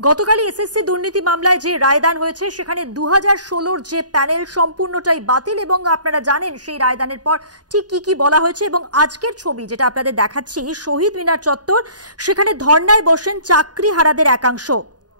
গতকাল এসএসসি দুর্নীতি মামলায় যে রায়দান হয়েছে সেখানে 2016 যে প্যানেল সম্পূর্ণটাই বাতিল এবং আপনারা জানেন সেই রায়দানের পর ঠিক কি বলা হয়েছে। এবং আজকের ছবি যেটা আপনাদের দেখাচ্ছি, শহীদ মিনার চত্বর, সেখানে ধর্নায় বসেন চাকরিহারাদের একাংশ।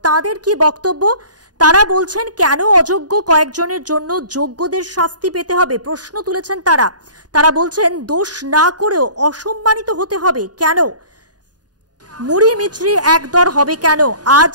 তাদের কি বক্তব্য? তারা বলছেন কেন অযোগ্য কয়েকজনের জন্য যোগ্যদের শাস্তি পেতে হবে, প্রশ্ন তুলেছেন তারা বলছেন দোষ না করেও অসম্মানিত হতে হবে কেন, মুড়ি মিছরি একদর হবে কেন। আজ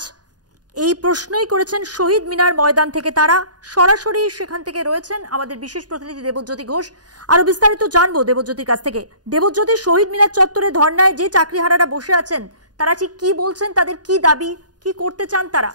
এই প্রশ্নই করেছেন শহীদ মিনার ময়দান থেকে তারা। সরাসরি সেখান থেকে রয়েছেন আমাদের বিশেষ প্রতিনিধি দেবজ্যোতি ঘোষ। আরো বিস্তারিত জানবো দেবজ্যোতির কাছ থেকে। দেবজ্যোতি, শহীদ মিনার চত্বরে ধর্নায় যে চাকরিহারারা বসে আছেন তারা ঠিক কি বলছেন, তাদের কি দাবি, কি করতে চান তারা?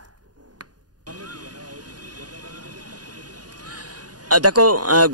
দেখো,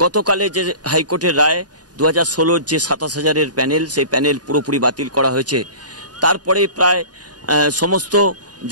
গতকালে যে হাইকোর্টের রায় 2016 যে 27,000-এর প্যানেল, সেই প্যানেল পুরোপুরি বাতিল করা হয়েছে। তারপরে প্রায় সমস্ত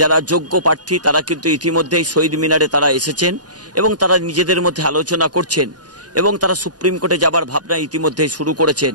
যারা যোগ্য প্রার্থী তারা কিন্তু ইতিমধ্যেই শহীদ মিনারে তারা এসেছেন এবং তারা নিজেদের মধ্যে আলোচনা করছেন এবং তারা সুপ্রিম কোর্টে যাবার ভাবনা ইতিমধ্যেই শুরু করেছেন।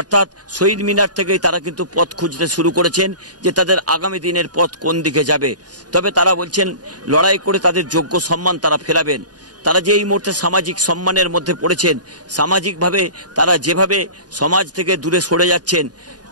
অর্থাৎ শহীদ মিনার থেকেই তারা কিন্তু পথ খুঁজতে শুরু করেছেন যে তাদের আগামী দিনের পথ কোন দিকে যাবে। তবে তারা বলছেন লড়াই করে তাদের যোগ্য সম্মান তারা ফেরাবেন। তারা যে এই মুহূর্তে সামাজিক সম্মানের মধ্যে পড়েছেন, সামাজিকভাবে তারা যেভাবে সমাজ থেকে দূরে সরে যাচ্ছেন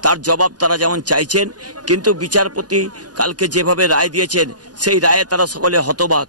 তার জবাব তারা যেমন চাইছেন, কিন্তু বিচারপতি কালকে যেভাবে রায় দিয়েছেন সেই রায়ে তারা সকলে হতবাক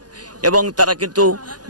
এবং তারা কিন্তু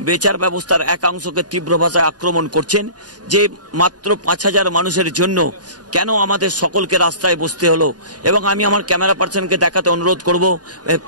বিচার ব্যবস্থার একাংশকে তীব্র ভাষায় আক্রমণ করছেন যে মাত্র 5,000 মানুষের জন্য কেন আমাদের সকলকে রাস্তায় বসতে হলো। এবং আমি আমার ক্যামেরা পার্সনকে দেখাতে অনুরোধ করব,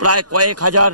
প্রায় কয়েক হাজার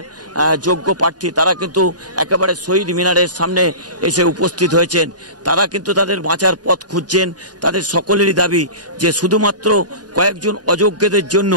যোগ্য প্রার্থী তারা কিন্তু একেবারে শহীদ মিনারের সামনে এসে উপস্থিত হয়েছেন। তারা কিন্তু তাদের বাঁচার পথ খুঁজছেন। তাদের সকলেরই দাবি যে শুধুমাত্র কয়েকজন অযোগ্যদের জন্য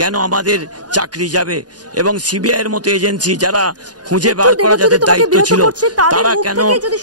কেন আমাদের চাকরি যাবে এবং সিবিআইয়ের মতো এজেন্সি যারা খুঁজে বার করা যাদের দায়িত্ব ছিল তারা কেন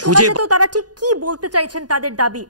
খুঁজে, তারা ঠিক কি বলতে চাইছেন, তাদের দাবি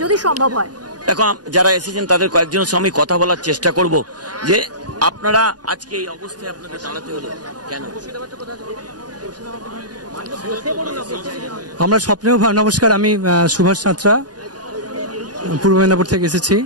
যদি সম্ভব হয়। দেখো, যারা এসেছেন তাদের কয়েকজনের সঙ্গে কথা বলার চেষ্টা করব যে আপনারা আজকে এই অবস্থায় আপনাদের দাঁড়াতে হলো কেন। আমরা স্বপ্নেও, নমস্কার, আমি সুভাষ সাঁতরা, পূর্ব মেদিনীপুর থেকে এসেছি।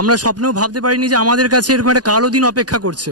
আমরা স্বপ্নেও ভাবতে পারিনি যে আমাদের কাছে এরকম একটা কালো দিন অপেক্ষা করছে।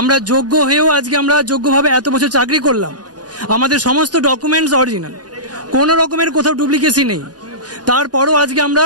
আমরা যোগ্য হয়েও আজকে আমরা যোগ্যভাবে এত বছর চাকরি করলাম, আমাদের সমস্ত ডকুমেন্টস অরিজিনাল, কোনো রকমের কোথাও ডুপ্লিকেসি নেই। তারপরও আজকে আমরা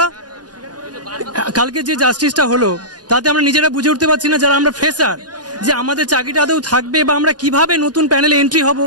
কালকে যে জাস্টিসটা হলো তাতে আমরা নিজেরা বুঝে উঠতে পারছি না যারা আমরা ফ্রেশার, যে আমাদের চাকরিটা আদৌ থাকবে বা আমরা কিভাবে নতুন প্যানেলে এন্ট্রি হব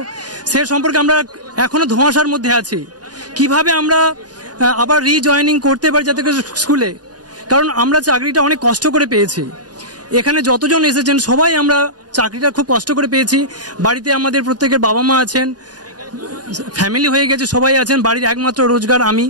সে সম্পর্কে আমরা এখনো ধোঁয়াশার মধ্যে আছি। কিভাবে আমরা আবার রিজয়েনিং করতে পারি যাতে স্কুলে, কারণ আমরা চাকরিটা অনেক কষ্ট করে পেয়েছি। এখানে যতজন এসেছেন সবাই আমরা চাকরিটা খুব কষ্ট করে পেয়েছি। বাড়িতে আমাদের প্রত্যেকের বাবা মা আছেন, ফ্যামিলি হয়ে গেছে, সবাই আছেন। বাড়ির একমাত্র রোজগার আমি,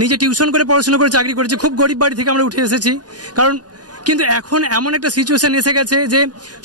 নিজে টিউশন করে পড়াশোনা করে চাকরি করেছি। খুব গরিব বাড়ি থেকে আমরা উঠে এসেছি। কিন্তু এখন এমন একটা সিচুয়েশন এসে গেছে যে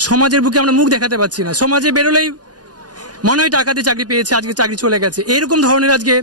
সমাজের বুকে আমরা মুখ দেখাতে পারছি না। সমাজে বেরোলেই মনে হয় টাকা দিয়ে চাকরি পেয়েছে, আজকে চাকরি চলে গেছে, এরকম ধরনের আজকে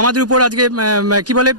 আমাদের উপর আজকে কি বলে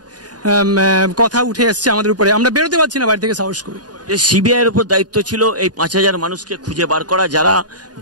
কথা উঠে এসছে আমাদের উপরে। আমরা বেরোতে পারছি না বাড়ি থেকে সাহস করে। সিবিআই এর উপর দায়িত্ব ছিল এই 5,000 মানুষকে খুঁজে বার করা যারা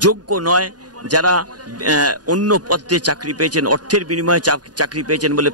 যোগ্য নয়, যারা অন্য পদে চাকরি পেয়েছেন, অর্থের বিনিময়ে চাকরি পেয়েছেন বলে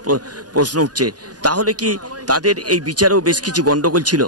প্রশ্ন উঠছে। তাহলে কি তাদের এই বিচারেও বেশ কিছু গন্ডগোল ছিল?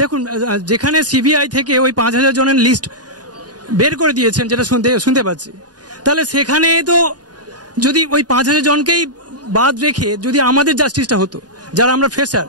দেখুন, যেখানে সিবিআই থেকে ওই 5,000 জনের লিস্ট বের করে দিয়েছেন, যেটা শুনতে পাচ্ছি, তাহলে সেখানে তো যদি ওই 5,000 জনকেই বাদ রেখে যদি আমাদের জাস্টিসটা হতো যারা আমরা ফ্রেশার,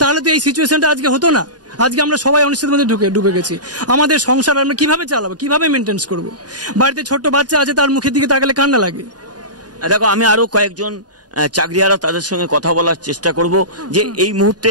তাহলে তো এই সিচুয়েশনটা আজকে হতো না। আজকে আমরা সবাই অনিশ্চিতের মধ্যে ডুবে গেছি। আমাদের সংসার আমরা কিভাবে চালাবো, কিভাবে মেনটেন্স করবো? বাড়িতে ছোট্ট বাচ্চা আছে, তার মুখের দিকে তাকালে কান্না লাগে। দেখো, আমি আরো কয়েকজন চাকরিহারা তাদের সঙ্গে কথা বলার চেষ্টা করব যে এই মুহূর্তে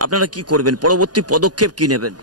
আপনারা কি করবেন, পরবর্তী পদক্ষেপ কি নেবেন।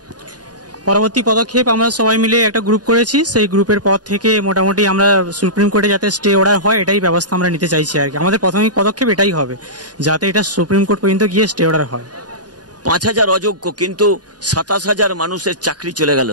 পরবর্তী পদক্ষেপ আমরা সবাই মিলে একটা গ্রুপ করেছি। সেই গ্রুপের পর থেকে মোটামুটি আমরা সুপ্রিম কোর্টে যাতে স্টে অর্ডার হয় এটাই ব্যবস্থা আমরা নিতে চাইছি আর কি। আমাদের প্রাথমিক পদক্ষেপ এটাই হবে, যাতে এটা সুপ্রিম কোর্ট পর্যন্ত গিয়ে স্টে অর্ডার হয়। 5,000 অযোগ্য কিন্তু 27,000 মানুষের চাকরি চলে গেল।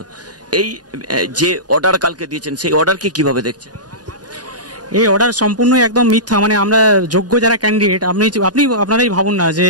এই যে অর্ডার কালকে দিয়েছেন সেই অর্ডারকে কিভাবে দেখছেন? এই অর্ডার সম্পূর্ণই একদম মিথ্যা। মানে আমরা যোগ্য যারা ক্যান্ডিডেট, আপনি আপনারাই ভাবুন না যে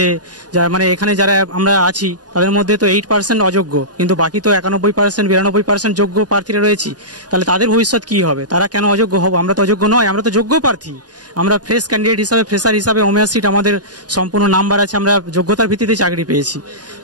মানে এখানে যারা আমরা আছি তাদের মধ্যে তো 8% অযোগ্য, কিন্তু বাকি তো 91% 92% যোগ্য প্রার্থীরা রয়েছি। তাহলে তাদের ভবিষ্যৎ কি হবে? তারা কেন অযোগ্য হবো? আমরা তো অযোগ্য নয়, আমরা তো যোগ্য প্রার্থী। আমরা ফ্রেশ ক্যান্ডিডেট হিসাবে, ফ্রেশার হিসাবে ওমেয়া সিট আমাদের সম্পূর্ণ নাম্বার আছে, আমরা যোগ্যতার ভিত্তিতে চাকরি পেয়েছি,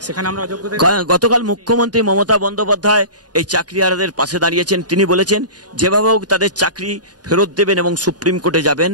সেখানে আমরা অযোগ্য। গতকাল মুখ্যমন্ত্রী মমতা বন্দ্যোপাধ্যায় এই চাকরিহারাদের পাশে দাঁড়িয়েছেন। তিনি বলেছেন যেভাবে হোক তাদের চাকরি ফেরত দেবেন এবং সুপ্রিম কোর্টে যাবেন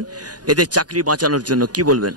এদের চাকরি বাঁচানোর জন্য। কি বলবেন?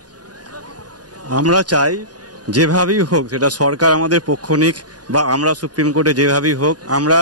আমরা চাই যেভাবেই হোক, সেটা সরকার আমাদের পক্ষ নিক বা আমরা সুপ্রিম কোর্টে যেভাবেই হোক, আমরা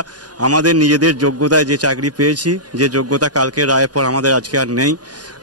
আমাদের নিজেদের যোগ্যতায় যে চাকরি পেয়েছি, যে যোগ্যতা কালকে রায়ের পর আমাদের আজকে আর নেই,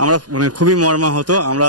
আমরা মানে খুবই মর্মাহত। আমরা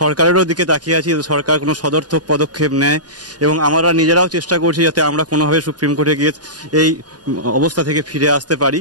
সরকারেরও দিকে তাকিয়ে আছি, সরকার কোনো সদর্থক পদক্ষেপ নেয়, এবং আমরা নিজেরাও চেষ্টা করছি যাতে আমরা কোনোভাবে সুপ্রিম কোর্টে গিয়ে এই অবস্থা থেকে ফিরে আসতে পারি।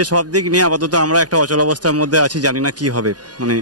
এই সব দিক নিয়ে আপাতত আমরা একটা অচল অবস্থার মধ্যে আছি, জানি না কি হবে। মানে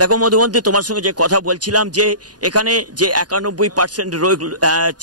দেখো মধুমন্তী, তোমার সঙ্গে যে কথা বলছিলাম যে এখানে যে 91%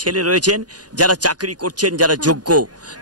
ছেলে রয়েছেন যারা চাকরি করছেন, যারা যোগ্য,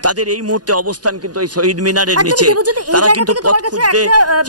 তাদের এই মুহূর্তে অবস্থান কিন্তু এই শহীদ মিনারের নিচে। তারা কিন্তু পথ খুঁজতে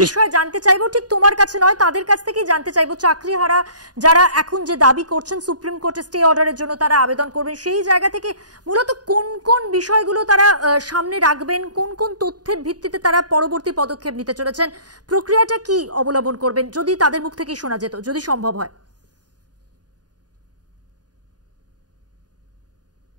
বিষয় জানতে চাইবো, ঠিক তোমার কাছে নয়, তাদের কাছ থেকেই জানতে চাইবো, চাকরিহারা যারা এখন যে দাবি করছেন সুপ্রিম কোর্টে স্টে অর্ডারের জন্য তারা আবেদন করবেন, সেই জায়গা থেকে মূলত কোন কোন বিষয়গুলো তারা সামনে রাখবেন, কোন কোন তথ্যের ভিত্তিতে তারা পরবর্তী পদক্ষেপ নিতে চলেছেন, প্রক্রিয়াটা কি অবলম্বন করবেন, যদি তাদের মুখ থেকেই শোনা যেত, যদি সম্ভব হয়।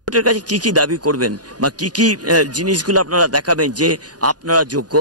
কোর্টের কাছে কি কি দাবি করবেন বা কি কি জিনিসগুলো আপনারা দেখাবেন যে আপনারা যোগ্য?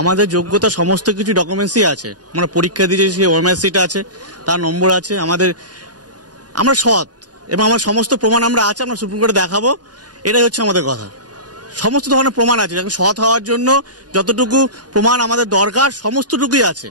আমাদের যোগ্যতা সমস্ত কিছু ডকুমেন্টসই আছে, আমরা পরীক্ষা দিয়েছি, ওএমএস সিট আছে, তার নম্বর আছে, আমরা সৎ এবং আমার সমস্ত প্রমাণ আমরা আছে, আমরা সুপ্রিম কোর্টে দেখাবো। এটাই হচ্ছে আমাদের কথা। সমস্ত ধরনের প্রমাণ আছে, সৎ হওয়ার জন্য যতটুকু প্রমাণ আমাদের দরকার সমস্তটুকুই আছে।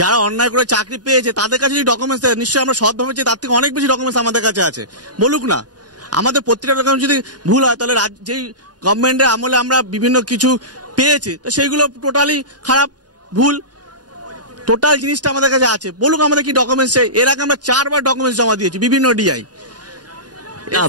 যারা অন্যায় করে চাকরি পেয়েছে তাদের কাছে যে ডকুমেন্টস থাকে, নিশ্চয়ই আমরা সৎ ভেবেছি, তার থেকে অনেক বেশি ডকুমেন্টস আমাদের কাছে আছে, বলুক না। আমাদের প্রত্যেকটা ডকুমেন্ট যদি ভুল হয়, তাহলে যেই গভর্নমেন্টের আমলে আমরা বিভিন্ন কিছু পেয়েছি, তো সেইগুলো টোটালি খারাপ, ভুল। টোটাল জিনিসটা আমাদের কাছে আছে, বলুক আমাদের কি ডকুমেন্টস। এর আগে আমরা 4 বার ডকুমেন্টস জমা দিয়েছি বিভিন্ন ডিআই।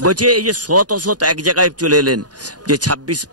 বলছি এই যে সৎ অসৎ এক জায়গায় চলে এলেন, যে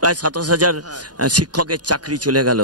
প্রায় 27,000 শিক্ষকের চাকরি চলে গেল,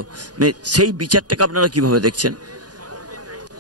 সেই বিচারটাকে আপনারা কিভাবে দেখছেন?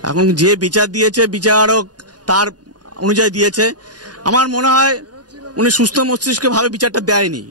এখন যে বিচার দিয়েছে বিচারক তার অনুযায়ী দিয়েছে। আমার মনে হয় উনি সুস্থ মস্তিষ্কে ভাবে বিচারটা দেয়নি,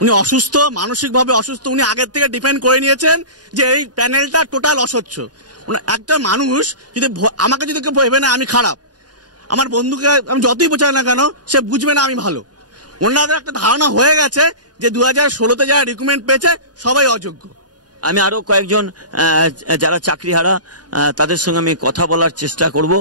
উনি অসুস্থ, মানসিকভাবে অসুস্থ। উনি আগের থেকে ডিপেন্ড করে নিয়েছেন যে এই প্যানেলটা টোটাল অস্বচ্ছ। একটা মানুষ যদি আমাকে যদি কেউ ভেবে না আমি খারাপ, আমার বন্ধুকে আমি যতই বোঝাই না কেন, সে বুঝবে না আমি ভালো। ওনাদের একটা ধারণা হয়ে গেছে যে 2016-তে যারা রিক্রুটমেন্ট পেয়েছে সবাই অযোগ্য। আমি আরো কয়েকজন যারা চাকরিহারা তাদের সঙ্গে আমি কথা বলার চেষ্টা করব,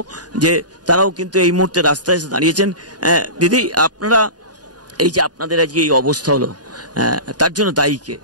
যে তারাও কিন্তু এই মুহূর্তে রাস্তায় এসে দাঁড়িয়েছেন। দিদি, আপনারা এই যে আপনাদের আজকে এই অবস্থা হলো, তার জন্য দায়ী কে?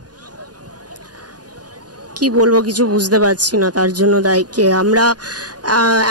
কি বলবো, কিছু বুঝতে পারছি না তার জন্য দায়ী কে। আমরা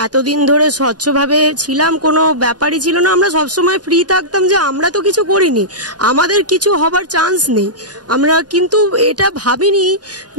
এতদিন ধরে স্বচ্ছভাবে ছিলাম, কোনো ব্যাপারই ছিল না, আমরা সবসময় ফ্রি থাকতাম যে আমরা তো কিছু করিনি, আমাদের কিছু হবার চান্স নেই। আমরা কিন্তু এটা ভাবিনি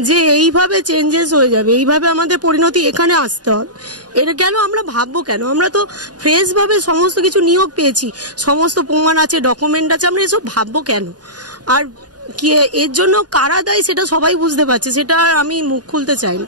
যে এইভাবে চেঞ্জেস হয়ে যাবে, এইভাবে আমাদের পরিণতি এখানে আসতে হবে। এটা কেন আমরা ভাববো কেন? আমরা তো ফ্রেশ ভাবে সমস্ত কিছু নিয়োগ পেয়েছি, সমস্ত প্রমাণ আছে, ডকুমেন্ট আছে, আমরা এসব ভাববো কেন? আর কি এর জন্য কারা দায়ী সেটা সবাই বুঝতে পারছে, সেটা আমি মুখ খুলতে চাই না।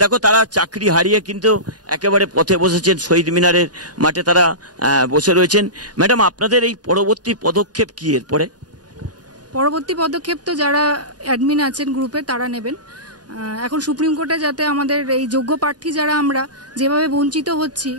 দেখো, তারা চাকরি হারিয়ে কিন্তু একেবারে পথে বসেছেন, শহীদ মিনারের মাঠে তারা বসে রয়েছেন। ম্যাডাম, আপনাদের এই পরবর্তী পদক্ষেপ কি? এরপরে পরবর্তী পদক্ষেপ তো যারা অ্যাডমিন আছেন গ্রুপে তারা নেবেন। এখন সুপ্রিম কোর্টে যাতে আমাদের এই যোগ্য প্রার্থী যারা আমরা যেভাবে বঞ্চিত হচ্ছি,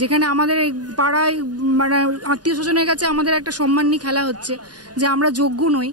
যেখানে আমাদের এই পাড়ায় মানে আত্মীয় স্বজনের কাছে আমাদের একটা সম্মান নিয়ে খেলা হচ্ছে যে আমরা যোগ্য নই,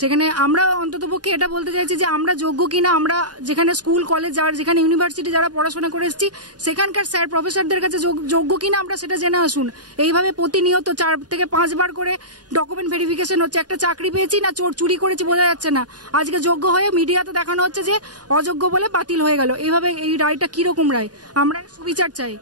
সেখানে আমরা অন্ততপক্ষে এটা বলতে চাইছি যে আমরা যোগ্য কিনা। আমরা যেখানে স্কুল কলেজ যেখানে ইউনিভার্সিটি যারা পড়াশোনা করে এসেছি সেখানকার স্যার প্রফেসরদের কাছে যোগ্য কিনা আমরা সেটা জেনে আসুন। এইভাবে প্রতিনিয়ত 4 থেকে 5 বার করে ডকুমেন্ট ভেরিফিকেশন হচ্ছে, একটা চাকরি পেয়েছি না চুরি করেছি বোঝা যাচ্ছে না, আজকে যোগ্য হয়ে মিডিয়াতে দেখানো হচ্ছে যে অযোগ্য বলে বাতিল হয়ে গেল। এইভাবে এই রায়টা কিরকম রায়? আমরা সুবিচার চাই।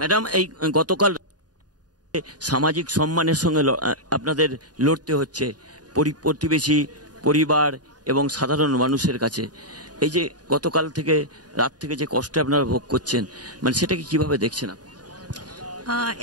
ম্যাডাম, এই গতকাল সামাজিক সম্মানের সঙ্গে আপনাদের লড়তে হচ্ছে প্রতিবেশী, পরিবার এবং সাধারণ মানুষের কাছে। এই যে গতকাল থেকে রাত থেকে যে কষ্ট আপনারা ভোগ করছেন, মানে সেটাকে কিভাবে দেখছেন?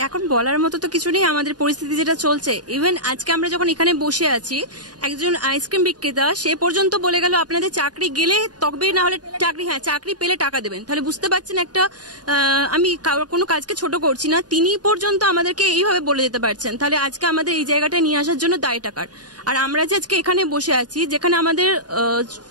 এখন বলার মতো তো কিছু নেই, আমাদের পরিস্থিতি যেটা চলছে। ইভেন আজকে আমরা যখন এখানে বসে আছি, একজন আইসক্রিম বিক্রেতা সে পর্যন্ত বলে গেল আপনাদের চাকরি গেলে তবে না হলে চাকরি, হ্যাঁ চাকরি পেলে টাকা দেবেন। তাহলে বুঝতে পারছেন একটা, আমি কোনো কাজকে ছোট করছি না, তিনি পর্যন্ত আমাদেরকে এইভাবে বলে দিতে পারছেন। তাহলে আজকে আমাদের এই জায়গাটায় নিয়ে আসার জন্য দায় টাকার। আর আমরা যে আজকে এখানে বসে আছি, যেখানে আমাদের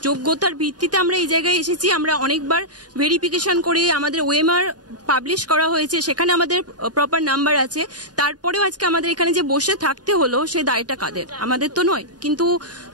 যোগ্যতার ভিত্তিতে আমরা এই জায়গায় এসেছি, আমরা অনেকবার ভেরিফিকেশন করে আমাদের ওএমআর পাবলিশ করা হয়েছে, সেখানে আমাদের প্রপার নাম্বার আছে, তারপরেও আজকে আমাদের এখানে যে বসে থাকতে হলো সেই দায়টা কাদের? আমাদের তো নয়, কিন্তু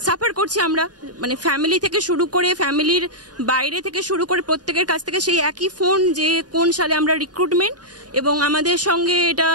সাফার করছি আমরা। মানে ফ্যামিলি থেকে শুরু করে, ফ্যামিলির বাইরে থেকে শুরু করে প্রত্যেকের কাছ থেকে সেই একই ফোন যে কোন সালে আমরা রিক্রুটমেন্ট, এবং আমাদের সঙ্গে এটা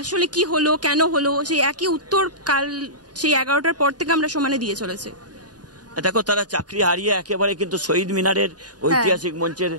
আসলে কি হলো, কেন হলো, সেই একই উত্তর কাল সেই 11টার পর থেকে আমরা সমানে দিয়ে চলেছে। দেখো, তারা চাকরি হারিয়ে একেবারে কিন্তু শহীদ মিনারের ঐতিহাসিক মঞ্চের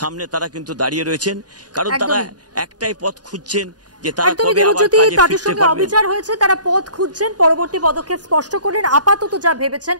সামনে তারা কিন্তু দাঁড়িয়ে রয়েছেন, কারণ তারা একটাই পথ খুঁজছেন যে তারা কবে আবার কাজে ফিরতে তাদের সঙ্গে অবিচার হয়েছে, তারা পথ খুঁজছেন, পরবর্তী পদক্ষেপ স্পষ্ট করলেন, আপাতত যা ভেবেছেন।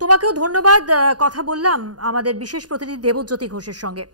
তোমাকেও ধন্যবাদ, কথা বললাম আমাদের বিশেষ প্রতিনিধি দেবজ্যোতি ঘোষের সঙ্গে।